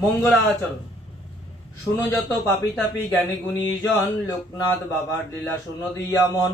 মঙ্গলাচরণ। শুনো যত পাপি তাপি জ্ঞানী গুণী জন, লোকনাথ বাবার লীলা শুনো দিয়া মন।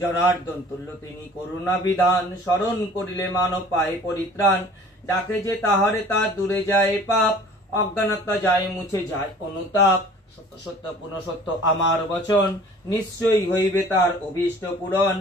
জনার্দন তুল্য তিনি করুণা বিধান, স্মরণ করিলে মানব পায় পরিত্রাণ। ডাকে যে তাহারে তার দূরে যায় পাপ, অজ্ঞানতা যায় মুছে যায় অনুতাপ। সত্য সত্য পুনঃ সত্য আমার বচন, নিশ্চয়ই হইবে তার অভীষ্ট পূরণ।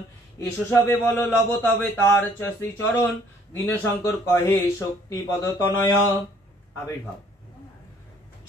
এসো সবে বল লব তবে তার শ্রীচরণ, দীনশঙ্কর কহে শক্তি পদতনয়। আবির্ভাব।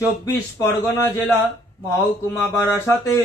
24 পরগনা জেলা, মহকুমা বারাসাতে,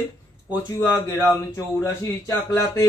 কচুয়া গ্রাম 84 চাকলাতে।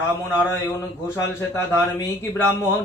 রামনারায়ণ ঘোষাল সেতা ধার্মিক ব্রাহ্মণ,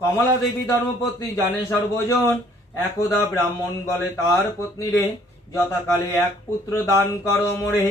কমলা দেবী ধর্মপত্নী জানে সর্বজন। একদা ব্রাহ্মণ বলে তার পত্নী রে, যথাকালে এক পুত্র দান কর মোরে।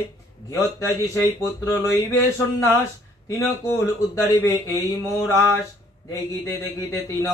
গৃহত্যাগী সেই পুত্র লইবে সন্ন্যাস, তিনকুল উদ্ধারিবে এই মোর আশ। দেখিতে দেখিতে 3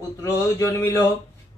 পুত্র জন্মিল,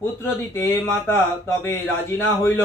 পুত্র দিতে মাতা তবে রাজি না হইল।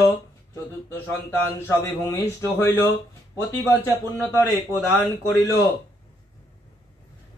চতুর্থ সন্তান সবে ভূমিষ্ঠ হইল, প্রতিবাঞ্ছা পুণ্যতরে প্রদান করিল।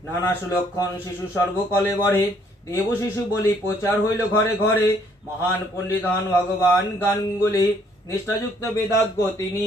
নানা সুলক্ষণ শিশু সর্বকলে বরে, দেব শিশু বলি প্রচার হইল ঘরে ঘরে। মহান পণ্ডিত হন ভগবান গাঙ্গুলি, নিষ্ঠাযুক্ত বেদাজ্ঞ তিনি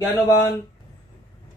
জ্ঞানবান।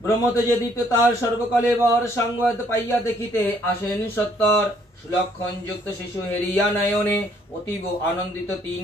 ব্রহ্মতেজে দ্বিতীয় তার সর্বকালে বর, সংবাদ পাইয়া দেখিতে আসেন সত্তর। সুলক্ষণ যুক্ত শিশু হেরিয়া নয়নে, অতীব আনন্দিত তিন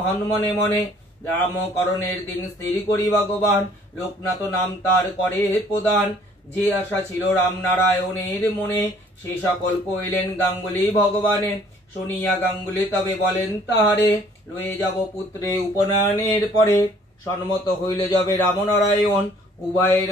হন মনে মনে। রামকরণের দিন স্থির করি ভগবান, লোকনাথ নাম তার করে প্রদান। যে আশা ছিল রামনারায়ণের মনে, সে সকল কইলেন গাঙ্গুলি ভগবানে। শুনিয়া গাঙ্গুলি তবে বলেন তাহারে, লয়ে যাব পুত্রে উপনয়নের পরে। সম্মত হইল যবে রামনারায়ণ, উভয়ের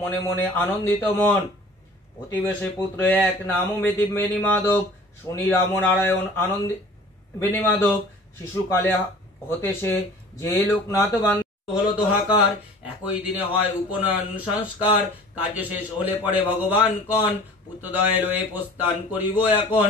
মনে মনে আনন্দিত মন। প্রতিবেশে পুত্র এক নাম বেণী মাধব, শুনি রামনারায়ণ আনন্দিত বেণী মাধব। শিশুকালে হতে সে যে লোকনাথ বান্ধব হলো দোহাকার, একই দিনে হয় উপনয়ন সংস্কার। কার্য শেষ হলে পরে ভগবান কন, পুত্রদয় লয়ে প্রস্থান করিব এখন।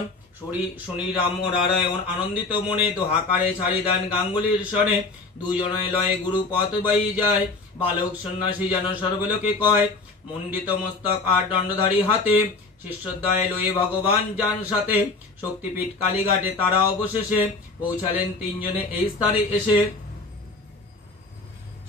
শুনি রামনারায়ণ আনন্দিত মনে, দোহাকারে ছাড়ি দেন গাঙ্গুলির সনে। দুজনে লয়ে গুরু পথ বাই যায়, বালক সন্ন্যাসী যেন সর্বলোকে কয়। মণ্ডিত মস্তক আর দণ্ডধারী হাতে, শিষ্যদ্বয় লয়ে ভগবান যান সাথে। শক্তিপীঠ কালীঘাটে তারা অবশেষে, পৌঁছালেন 3 জনে এই স্থানে এসে।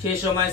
সে সময়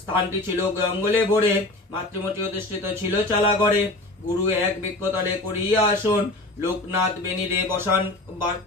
স্থানটি ছিল জঙ্গলে ভরে, মাতৃমূর্তি অধিষ্ঠিত ছিল চালাঘরে। গুরু এক বৃক্ষতলে করিয়া আসন, লোকনাথ বেণীরে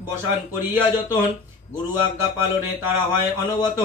বসান করিয়া যতন। গুরু আজ্ঞা পালনে তারা হয় অনবত,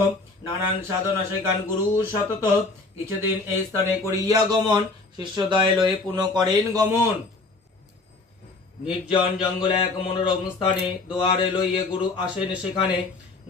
নানান সাধনা শেখান গুরু সতত। কিছুদিন এই স্থানে করিয়া গমন, শিষ্যদয় লয়ে পুনঃ করেন গমন। নির্জন জঙ্গলে এক মনোরম স্থানে, দুয়ারে লইয়ে গুরু আসেন সেখানে।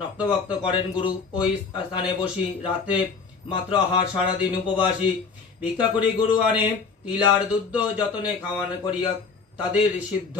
নক্তভক্ত করেন গুরু ওই স্থানে বসি, রাতে মাত্র আহার সারাদিন উপবাসী। ভিক্ষা করি গুরু আনে তিলার দুধ, যতনে খাওয়ান করিয়া তাদের সিদ্ধ।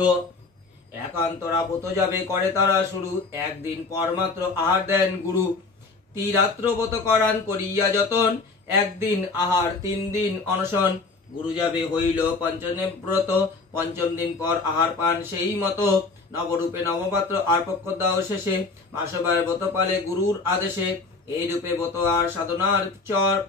একান্তরা ব্রত যাবে করে তারা শুরু, একদিন পর মাত্র আহার দেন গুরু। ত্রিরাত্র ব্রত করান করিয়া যতন, একদিন আহার 3 দিন অনশন। গুরু যাবে হইল পঞ্চমে ব্রত, 5ম দিন পর আহার পান সেই মতো। নবরূপে নবপাত্র আর পক্ষ দাও শেষে, মাসবার ব্রত পালে গুরুর আদেশে। এই রূপে ব্রত আর সাধনার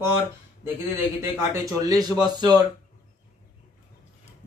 পর, দেখিতে দেখিতে কাটে 40 বৎসর।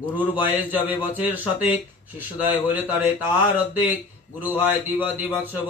গুরুর বয়স যাবে বছর শতেক, শিষ্যদয় হইলে তারে তার অর্ধেক। গুরু হয় দ্বিবৎসর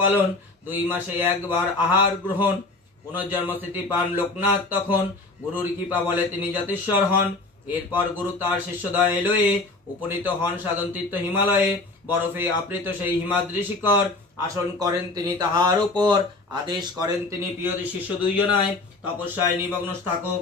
পালন, 2 মাসে একবার আহার গ্রহণ। পুনর্জন্মস্থিতি পান লোকনাথ তখন, গুরুর কৃপা বলে তিনি যতীশ্বর হন। এরপর গুরু তার শিষ্যদয় লয়ে উপনীত হন সাধন তীর্থ হিমালয়ে। বরফে আবৃত সেই হিমাদ্রি শিখর, আসন করেন তিনি তাহার উপর। আদেশ করেন তিনি প্রিয় শিষ্য 2 জনায়, তপস্যায় নিমগ্ন থাকো,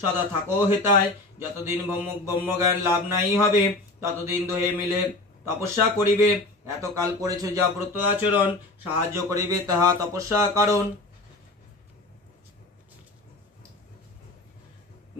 সদা থাকো হেতায়। যতদিন ব্রহ্মজ্ঞান লাভ নাই হবে, ততদিন দোহে মিলে তপস্যা করিবে। এতকাল করেছ যা ব্রত আচরণ, সাহায্য করিবে তাহা তপস্যা কারণ।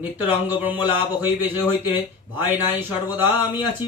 নিত্যরঙ্গ ব্রহ্ম লাভ হইবে যে হইতে, ভয় নাই সর্বদা আমি আছি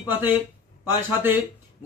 সাথে।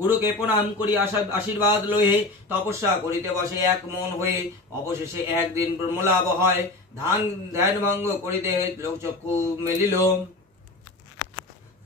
গুরুকে প্রণাম করি আশীর্বাদ লয়ে, তপস্যা করিতে বসে এক মন হয়ে। অবশেষে একদিন ব্রহ্মলাভ হয়, ধ্যান ভঙ্গ করিতে লোকচক্ষু মেলিল।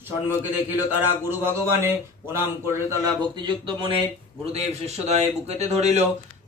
সম্মুখে দেখিল তারা গুরু ভগবানে, প্রণাম করিল তারা ভক্তিযুক্ত মনে। গুরুদেব শিষ্যদয়ে বুকেতে ধরিল,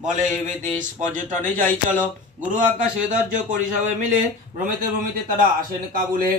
বলে এবে দেশ পর্যটনে যাই চলো। গুরু আজ্ঞা সৌধর্য করি সবাই মিলে, ভ্রমিতে ভ্রমিতে তারা আসেন কাবুলে।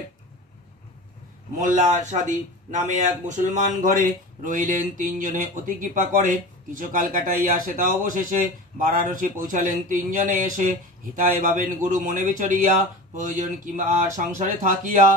মোল্লা সাদি নামে এক মুসলমান ঘরে, রইলেন 3 জনে অতি কৃপা করে। কিছুকাল কাটাইয়া সেটা অবশেষে বারাণসী পৌঁছালেন তিনজনে এসে। হিতায় ভাবেন গুরু মনে বিচরিয়া, প্রয়োজন কিংবা আর সংসারে থাকিয়া।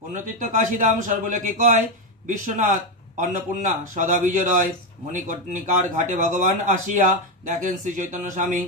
পুণ্যতীর্থ কাশীধাম সর্বলোকে কয়, বিশ্বনাথ অন্নপূর্ণা সদা বিজয়। মণিকর্ণিকার ঘাটে ভগবান আসিয়া, দেখেন শ্রী চৈতন্য স্বামী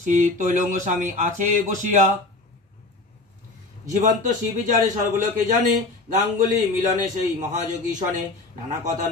শ্রী তৈলঙ্গ স্বামী আছে বসিয়া। জীবন্ত শিব বিচারে সর্বলোকে জানে, গাঙ্গুলি মিলনে সেই মহাযোগী শনে। নানা কথা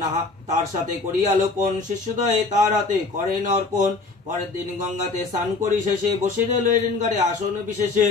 তার সাথে করিয়া লোপন, শিষ্যদয়ে তার হাতে করেন অর্পণ। পরের দিন গঙ্গাতে স্নান করি শেষে, বসে রইলেন ঘরে আসন বিশেষে।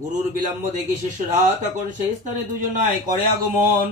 গুরুর বিলম্ব দেখি শিষ্যরা তখন সেই স্থানে দুজনায় করে আগমন।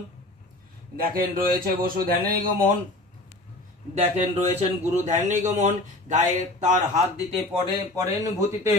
দেখেন রয়েছে বসু ধ্যানে নিগমন, দেখেন রয়েছেন গুরু ধ্যান নিগমন। গায়ে তার হাত দিতে পড়েন ভূতিতে,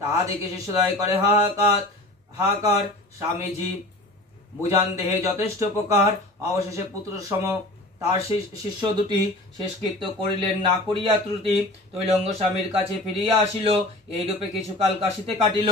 তাহা দেখে শিষ্যদয় করে হাহাকার। স্বামীজি বুঝান দেহে যথেষ্ট প্রকার। অবশেষে পুত্র সম তার শিষ্য দুটি শেষকৃত্য করিলেন না করিয়া ত্রুটি। তৈলঙ্গ স্বামীর কাছে ফিরিয়া আসিল, এইরূপে কিছুকাল কাশিতে কাটিল।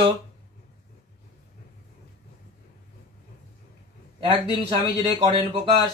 একদিন স্বামীজিরে করেন প্রকাশ,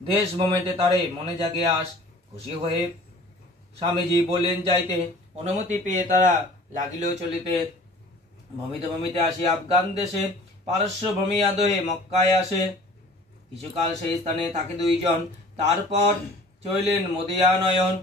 দেশ ভ্রমেতে তারে মনে জাগে আস। খুশি হয়ে স্বামীজি বললেন যাইতে, অনুমতি পেয়ে তারা লাগিল চলিতে। ভ্রমিতে ভ্রমিতে আসি আফগান দেশে, পারস্য ভ্রমিয়া দহে মক্কায় আসে। কিছুকাল সেই স্থানে থাকে দুইজন, তারপর চলিলেন মদিনা নয়ন।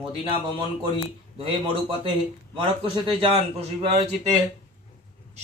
মদিনা ভ্রমণ করি দহে মরুপথে, মরক্কোসেতে যান প্রসিচিতে।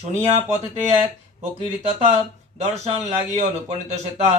শুনিয়া পথেতে এক ফকির তথা, দর্শন লাগিও উপনীত সেতা।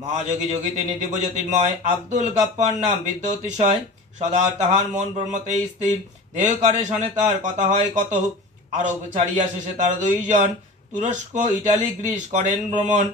মহাযোগী যোগী তিনি দিব্য জ্যোতির্ময়, আব্দুল গাফফার নাম বিদ্য অতিশয়। সদা তাহার মন ব্রহ্মতে স্থির, দেহকারে শনে তার কথা হয় কত। আরব ছাড়িয়া শেষে তার দুইজন, তুরস্ক ইটালি গ্রিস করেন ভ্রমণ।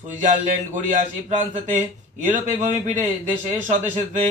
সুইজারল্যান্ড ঘুরিয়া আসি ফ্রান্সেতে, ইউরোপে ভূমি ফিরে দেশে স্বদেশেতে।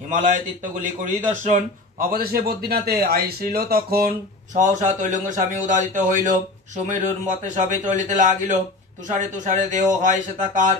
হিমালয় তীর্থগুলি করি দর্শন, অবদেশে বদ্রীনাথে আইসিল তখন। সহসা তৈলঙ্গ স্বামী উদাদিত হইল, সুমেরুর মতে সবে চলিতে লাগিল। তুষারে তুষারে দেহ হয় সেতাকার,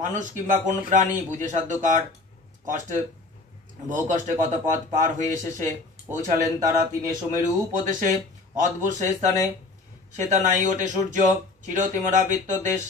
মানুষ কিংবা কোন প্রাণী বুঝে সাধ্যকার। বহু কষ্টে কত পথ পার হয়ে শেষে পৌঁছালেন তারা তিনে সুমেরু উপদেশে। অদ্ভুত সেই স্থানে সেতা নাই ওঠে সূর্য, চিরতিমরাবৃত্ত দেশ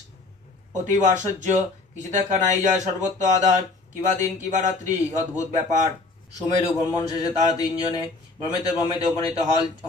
অতীব আশ্চর্য। কিছু দেখা নাই যায় সর্বত্র আধার, কিবা দিন কিবা রাত্রি অদ্ভুত ব্যাপার। সুমেরু ভ্রমণ শেষে তারা তিনজনে ভ্রমিতে ভ্রমিতে উপনীত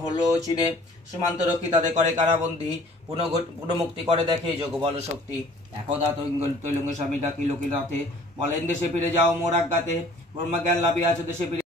হলো চীনে। সীমান্ত রক্ষী তাদের করে কারাবন্দী, পুনঃমুক্তি করে দেখে যোগ বল শক্তি। একদা তৈলঙ্গ স্বামী ডাকিল রাতে, বলেন দেশে ফিরে যাও মোর আজ্ঞাতে। ব্রহ্মজ্ঞান লাভিয়াছ দেশে ফিরে,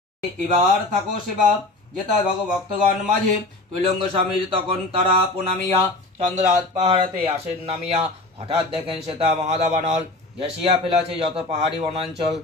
এবার থাকো সেবা যেতায় ভক্তগণ মাঝে। তৈলঙ্গ স্বামীর তখন তারা প্রণামিয়া, চন্দ্ররাত পাহাড়াতে আসেন নামিয়া। হঠাৎ দেখেন সেটা মহাদাবানল, ঘেঁষিয়া ফেলাছে যত পাহাড়ি বনাঞ্চল।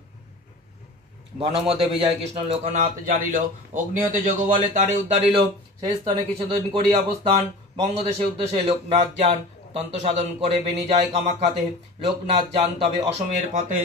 বনমধ্যে বিজয় কৃষ্ণ লোকনাথ জানিল, অগ্নিহতে যোগ বলে তারে উদ্ধারিল। সেই স্থানে কিছুদিন করি অবস্থান, বঙ্গদেশে উদ্দেশ্যে লোকনাথ যান। তন্ত্র সাধন করে বেনি যায় কামাখ্যাতে, লোকনাথ যান তবে অসমের পথে।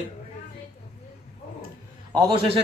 অবশেষে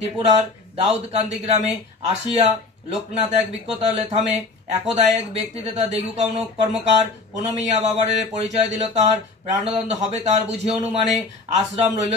ত্রিপুরার দাউদকান্দি গ্রামে আসিয়া লোকনাথ এক বৃক্ষতলে থামে। একদা এক ব্যক্তিতে তার দেগু কর্মকার, প্রণমিয়া বাবার পরিচয় দিল তার। প্রাণদণ্ড হবে তার বুঝি অনুমানে, আশ্রম রইল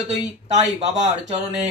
তাই বাবার চরণে।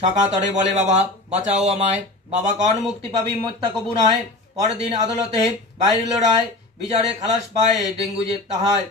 সকাতরে বলে বাবা বাঁচাও আমায়, বাবা কন মুক্তি পাবি মত্যা কবু নয়। পরের দিন আদালতে বাইরিল রায়, বিচারে খালাস পায় ডেঙ্গু যে তাহায়।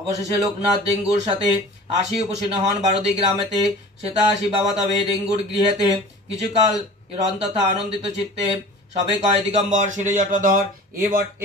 অবশেষে লোকনাথ ডেঙ্গুর সাথে আসি উপসীন হন বারদি গ্রামেতে। সেটা আসি বাবা তবে ডেঙ্গুর গৃহেতে। কিছুকাল রন তথা আনন্দিত চিত্তে, সবে কয় দিগম্বর শিরে জটাধর।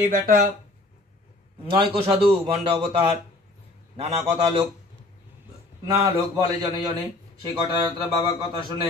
এ বেটা নয়কো সাধু ভণ্ড অবতার। নানা কথা লোক বলে জনে জনে, সেই কথাবার্তা বাবা কথা শুনে।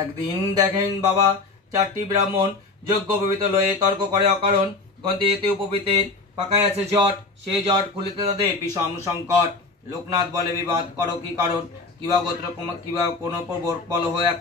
একদিন দেখেন বাবা চারটি ব্রাহ্মণ যজ্ঞ পবিত লয়ে তর্ক করে অকারণ। গন্তিতে উপবিতে পাকায় আছে জট, সেই জট খুলিতে তাদের বিষম সংকট। লোকনাথ বলে বিবাদ করো কি কারণ, কিবা গোত্র কিবা কোনো বল হয়ে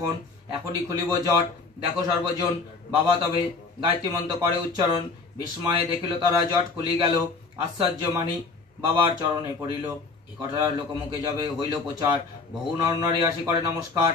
এখনই খুলিব জট। দেখো সর্বজন, বাবা তবে গায়ত্রী মন্ত্র করে উচ্চারণ। বিস্ময়ে দেখিল তারা জট খুলি গেল, আশ্চর্য মানি বাবার চরণে পড়িল। এ কথার লোকমুখে যাবে হইল প্রচার, বহু নর নারী আসি করে নমস্কার।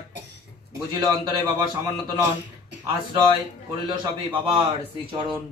বুঝিল অন্তরে বাবা সামান্যত নন, আশ্রয় করিল সবই বাবার শ্রীচরণ।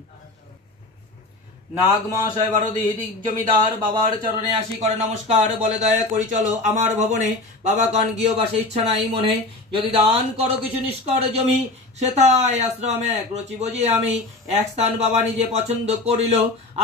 নাগ মহাশয় বারদি জমিদার বাবার চরণে আসি করে নমস্কার। বলে দয়া করি চলো আমার ভবনে, বাবা কান গিয়ে বাসে ইচ্ছা নাই মনে। যদি দান করো কিছু নিষ্কর জমি, সেথায় আশ্রম এক রচিব যে আমি। এক স্থান বাবা নিজে পছন্দ করিল,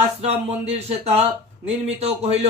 আশ্রম মন্দির সেথা নির্মিত হইল।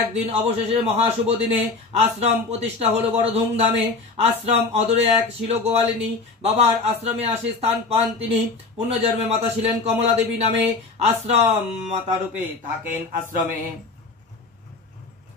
একদিন অবশেষে মহাশুভ দিনে আশ্রম প্রতিষ্ঠা হলো বড় ধুমধামে। আশ্রম অদূরে এক ছিল গোয়ালিনী। বাবার আশ্রমে আসে স্থান পান তিনি। পুণ্যজন্মে মাতা ছিলেন কমলা দেবী নামে। আশ্রম মাতা রূপে থাকেন আশ্রমে।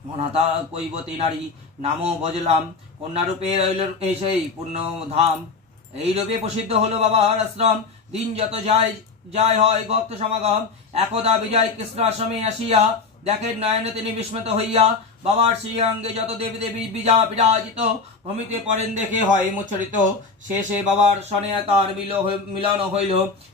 মনাতা কৈবতী নারী নামও বজলাম, কন্যারূপে রইল সেই পূর্ণ ধাম। এই রূপে প্রসিদ্ধ হলো বাবার আশ্রম। দিন যত যায় হয় ভক্ত সমাগম। একদা বিজয় কৃষ্ণ আশ্রমে আসিয়া দেখেন নয়নে তিনি বিস্মিত হইয়া বাবার শ্রীঅঙ্গে যত দেবী দেবী বিরাজিত। ভূমিতে পড়েন দেখে হয় মুচ্ছরিত। শেষে বাবার সনে তার মিলন হইল।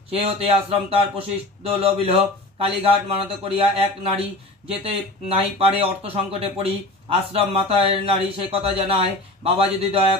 সে হতে আশ্রম তার প্রসিদ্ধ লবিল। কালীঘাট মানত করিয়া এক নারী যেতে নাই পারে অর্থ সংকটে পড়ি। আশ্রম মাতার নারী সে কথা জানায়, বাবা যদি দয়া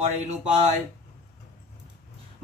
করেন উপায়।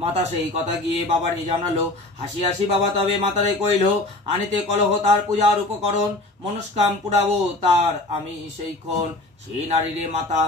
মাতা সেই কথা গিয়ে বাবারে জানালো। হাসি হাসি বাবা তবে মাতারে কইল, আনিতে কলহ তার পূজার উপকরণ। মনস্কাম পুরাবো তার আমি সেইক্ষণ। সেই নারীরে মাতা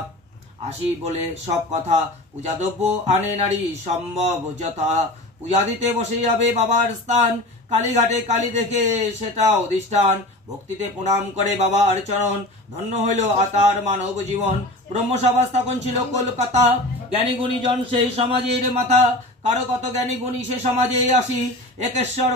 আসি বলে সব কথা। পূজা দ্রব্য আনে নারী সম্ভব যথা। পূজা দিতে বসে যাবে বাবার স্থান। কালীঘাটে কালী দেখে সেটা অধিষ্ঠান। ভক্তিতে প্রণাম করে বাবার চরণ। ধন্য হইল তার মানব জীবন। ব্রহ্মসভা স্থাপন ছিল কলকাতা। জ্ঞানী গুণী জন সেই সমাজের মাথা। কারো কত জ্ঞানী গুণী সে সমাজে আসি। একেশ্বর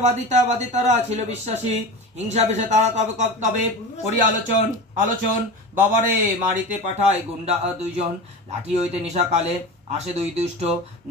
বাদিতারা ছিল বিশ্বাসী। হিংসা বেশে তারা তবে করি আলোচন। বাবারে মারিতে পাঠায় গুন্ডা দুইজন। লাঠি হইতে নিশা কালে আসে দুই দুষ্ট।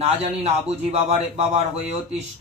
না জানি না বুঝি বাবার হয়ে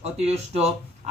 অতিরুষ্ট।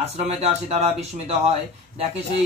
আশ্রমেতে আসি তারা বিস্মিত হয়। দেখে সেই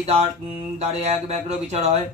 দ্বারে এক ব্যাঘ্র বিচার হয়।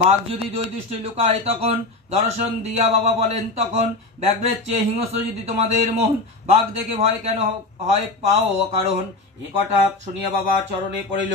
বাঘ যদি দুই দৃষ্টি লুকায় তখন দর্শন দিয়া বাবা বলেন তখন, ব্যাঘ্রের চেয়ে হিংস্র যদি তোমাদের মন। বাঘ দেখে ভয় কেন হয় পাও কারণ। এ কথা শুনিয়া বাবার চরণে পড়িল।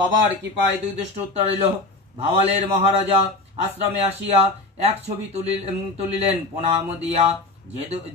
বাবার কৃপায় দুই দৃষ্ট উত্তরিল। ভাওয়ালের মহারাজা আশ্রমে আসিয়া এক ছবি তুলিলেন প্রণাম দিয়া।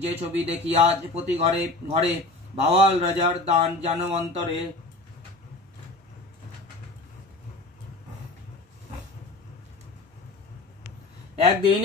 যে ছবি দেখিয়া প্রতি ঘরে ঘরে ভাওয়াল রাজার দান জানবন্তরে। একদিন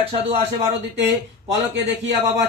এক সাধু আসে বারো দিতে। পলকে দেখিয়া বাবা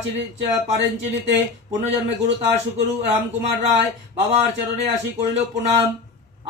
পারেন চিনিতে। পুনর্জন্মে গুরু তার সুকুরু রামকুমার রায়। বাবার চরণে আসি করিল প্রণাম।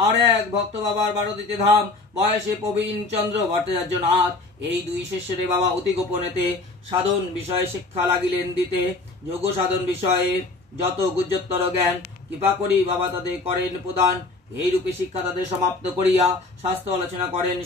আর এক ভক্ত বাবার বারো দিতে ধাম। বয়সে প্রবীণ চন্দ্র ভট্টাচার্য নাথ। এই দুই শিষ্যরে বাবা অতি গোপনেতে সাধন বিষয়ে শিক্ষা লাগিলেন দিতে। যোগ সাধন বিষয়ে যত গুজ্জোত্তর জ্ঞান কৃপা করি বাবা তাদের করেন প্রদান। এই রূপে শিক্ষা তাদের সমাপ্ত করিয়া শাস্ত্র আলোচনা করেন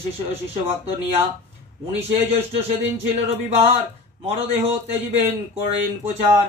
শিষ্য ভক্ত নিয়া। 19শে জ্যৈষ্ঠ সেদিন ছিল রবিবার। মরদেহ তেজিবেন করেন প্রচার।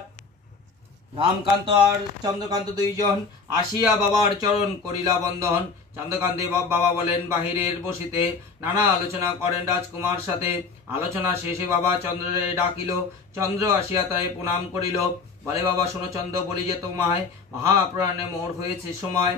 রামকান্ত আর চন্দ্রকান্ত দুইজন আসিয়া বাবার চরণ করিলা বন্ধন। চন্দ্রকান্তে বাবা বলেন বাহিরের বসিতে। নানা আলোচনা করেন রাজকুমার সাথে। আলোচনা শেষে বাবা চন্দ্রে ডাকিল। চন্দ্র আসিয়া তাই প্রণাম করিল। বলে বাবা শোনো চন্দ্র, বলি যে তোমায় মহাপ্রাণে মোর হয়েছে সময়।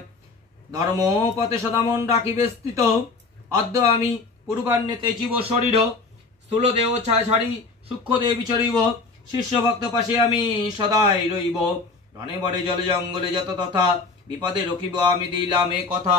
ধর্ম পথে সদামন রাখিবে স্থিত। অদ্য আমি পূর্বাহ্নে তেজিব শরীর। স্থূল দেহ ছাড়ি সূক্ষ্ম দেহ বিচরিব। শিষ্য ভক্ত পাশে আমি সদাই রইব। রণে বনে জলে জঙ্গলে যত তথা বিপদে রখিব আমি দিলাম এ কথা।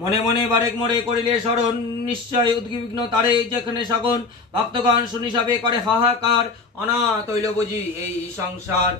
মনে মনে বারেক মোরে করিলে স্মরণ। নিশ্চয় উদ্বিগ্ন তারে যেখানে সগন। ভক্তগণ শুনি সবে করে হাহাকার। অনাথ হইল বুঝি এই সংসার।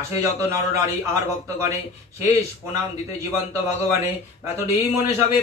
আসে যত নর নারী আর ভক্তগণে শেষ প্রণাম দিতে জীবন্ত ভগবানে। এতটি মনে সবে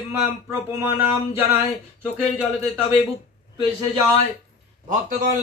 প্রমাণাম জানায়। চোখের জলেতে তবে বুক পেশে যায়। ভক্তগণ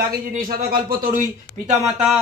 লাগি যিনি সদাকল্প তরুই। পিতা মাতা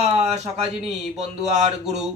সখা যিনি বন্ধু আর গুরু।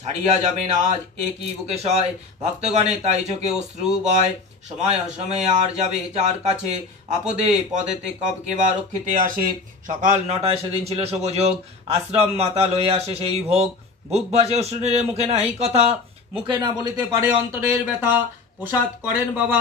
ছাড়িয়া যাবেন আজ একই বুকে সয়। ভক্তগণে তাই চোখে অশ্রু বয়। সময় অসময়ে আর যাবে যার কাছে। আপদে পদেতে কেবা রক্ষিতে আসে। সকাল 9টায় সেদিন ছিল শুভযোগ। আশ্রম মাতা লয়ে আসে সেই ভোগ। বুক ভাসে অশ্রুরে মুখে নাই কথা। মুখে না বলিতে পারে অন্তরের ব্যথা। প্রসাদ করেন বাবা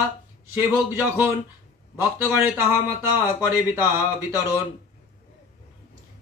সে ভোগ যখন। ভক্তগণে তাহা মাতা করে বিতরণ।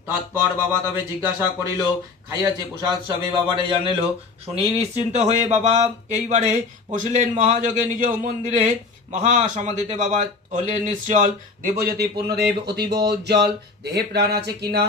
তৎপর বাবা তবে জিজ্ঞাসা করিল, খাইয়াছে প্রসাদ সবে বাবারে জানিল। শুনি নিশ্চিন্ত হয়ে বাবা এইবারে বসিলেন মহাযোগে নিজ মন্দিরে। মহাসমাধিতে বাবা হলেন নিশ্চল। দেবজ্যোতি পূর্ণদেব অতীব উজ্জ্বল। দেহে প্রাণ আছে কিনা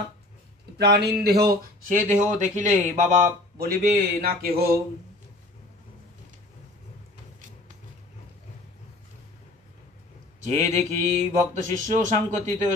প্রাণীন দেহ। সে দেহ দেখিলে বাবা বলিবে না কেহ। যে দেখি ভক্ত শিষ্য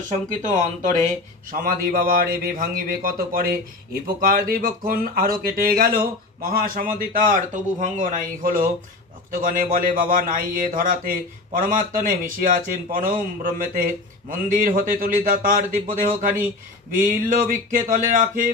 শঙ্কিত অন্তরে। সমাধি বাবার এবে ভাঙিবে কত পরে। এ প্রকার দীর্ঘক্ষণ আরো কেটে গেল। মহাসমাধি তার তবু ভঙ্গ নাই হলো। ভক্তগণে বলে বাবা নাই এ ধরাতে, পরমাত্মনে মিশিয়া আছেন পরম ব্রহ্মেতে। মন্দির হতে তুলিতা তার দিব্যদেহখানি, বিল্ল বৃক্ষে তলে রাখে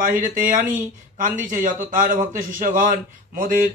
বাহিরেতে আনি। কান্দিছে যত তার ভক্ত শিষ্যগণ, মোদের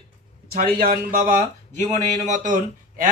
ছাড়ি যান বাবা জীবনের মতন।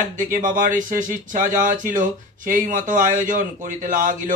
একদিকে বাবার শেষ ইচ্ছা যাহা ছিল, সেই মতো আয়োজন করিতে লাগিল।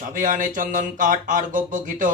সবে আনে চন্দন কাঠ আর গব্য ঘিত,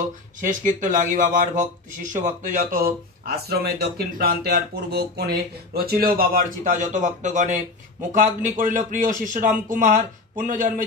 শেষকৃত্য লাগি বাবার শিষ্য ভক্ত যত। আশ্রমের দক্ষিণ প্রান্তে আর পূর্ব কোণে রচিল বাবার চিতা যত ভক্তগণে। মুখাগ্নি করিল প্রিয় শিষ্য রামকুমার, পুণ্যজন্মে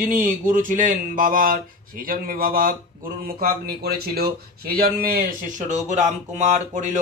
যিনি গুরু ছিলেন বাবার। সেই জন্মে বাবা গুরুর মুখাগ্নি করেছিল, সেই জন্মে শিষ্য রঘু রামকুমার করিল।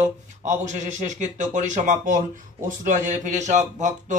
অবশেষে শেষকৃত্য করি সমাপন, অশ্রু হাজরে ফিরে সব ভক্ত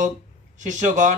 শিষ্যগণ।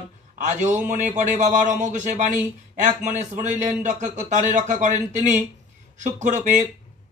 আজও মনে পড়ে বাবার অমোঘ সে বাণী, এক মনে স্মরিলেন তারে রক্ষা করেন তিনি। সূক্ষ্মরূপে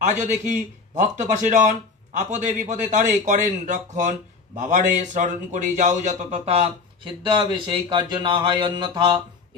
আজও দেখি ভক্ত পাশে রন, আপদে বিপদে তারে করেন রক্ষণ। বাবারে স্মরণ করি যাও যত তথা, সিদ্ধ হবে সেই কার্য না হয় অন্যথা।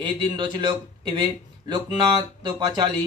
এই দিন রচিল এবে লোকনাথ পাঁচালী,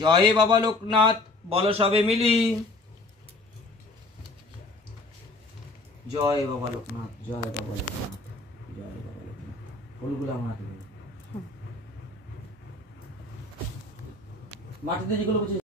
জয় বাবা লোকনাথ বল সবে মিলি। জয় বাবা লোকনাথ, জয় বাবা লোকনাথ, জয় বাবা লোকনাথ। ফুলগুলো আমার মাটিতে যেগুলো বলছে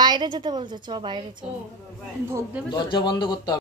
বাইরে যেতে বলছে, চ বাইরে চ। ভোগ দেবে, দরজা বন্ধ করতে হবে।